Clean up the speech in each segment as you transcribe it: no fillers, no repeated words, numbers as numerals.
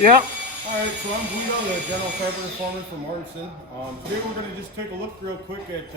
Yep. Alright, so I'm Guido, the General Carpenter Foreman from Mortenson. Today we're going to just take a look real quick at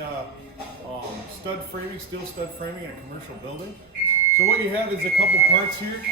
stud framing, steel stud framing in a commercial building. So what you have is a couple parts here.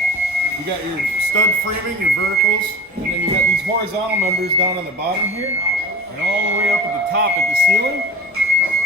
You got your stud framing, your verticals, and then you got these horizontal members down on the bottom here, and all the way up at the top at the ceiling.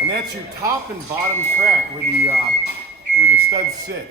And that's your top and bottom track where the studs sit.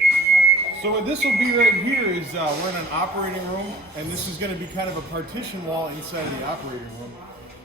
So what this will be right here is we're in an operating room, and this is going to be kind of a partition wall inside of the operating room.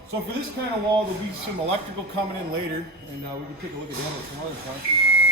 So for this kind of wall, there'll be some electrical coming in later, and we can take a look at that at some other time.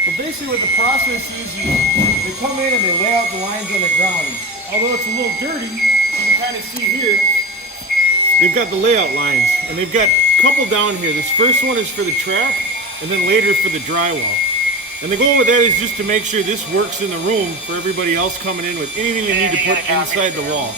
But basically what the process is they come in and they lay out the lines on the ground. Although it's a little dirty, you can kind of see here, they've got the layout lines, and they've got a couple down here. This first one is for the track, and then later for the drywall. And the goal with that is just to make sure this works in the room for everybody else coming in with anything they need to put inside the wall.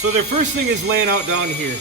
So their first thing is laying out down here.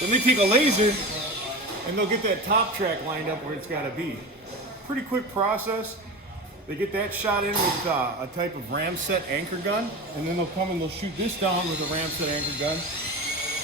Then they take a laser and they'll get that top track lined up where it's got to be. Pretty quick process. They get that shot in with a type of ramset anchor gun, and then they'll come and they'll shoot this down with a ramset anchor gun.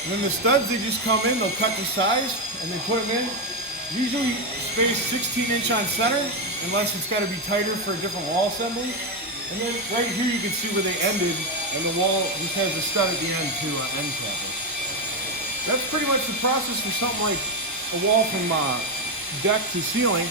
And then the studs, they just come in, they'll cut the size, and they put them in. Usually spaced 16-inch on center, unless it's got to be tighter for a different wall assembly. And then right here you can see where they ended, and the wall just has a stud at the end to end cap it. That's pretty much the process for something like a wall from deck to ceiling.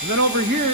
And then over here,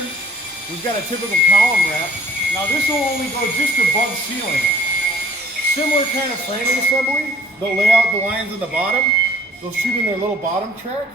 we've got a typical column wrap. Now this will only go just above ceiling. Similar kind of framing assembly. They'll lay out the lines on the bottom. They'll shoot in their little bottom track.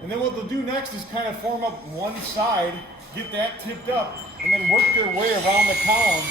And then what they'll do next is kind of form up one side, get that tipped up, and then work their way around the column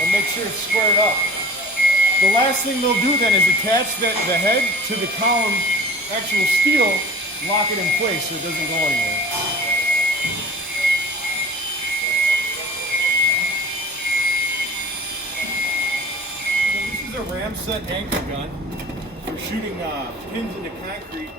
and make sure it's squared up. The last thing they'll do then is attach the head to the column, actual steel, lock it in place so it doesn't go anywhere. This is a ramset anchor gun for shooting pins into concrete.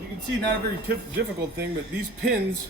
You can see not a very difficult thing, but these pins,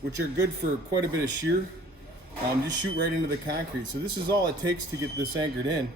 which are good for quite a bit of shear, just shoot right into the concrete. So this is all it takes to get this anchored in.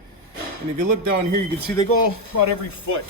And if you look down here, you can see they go about every foot,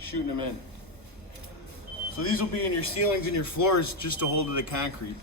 shooting them in. So these will be in your ceilings and your floors just to hold to the concrete.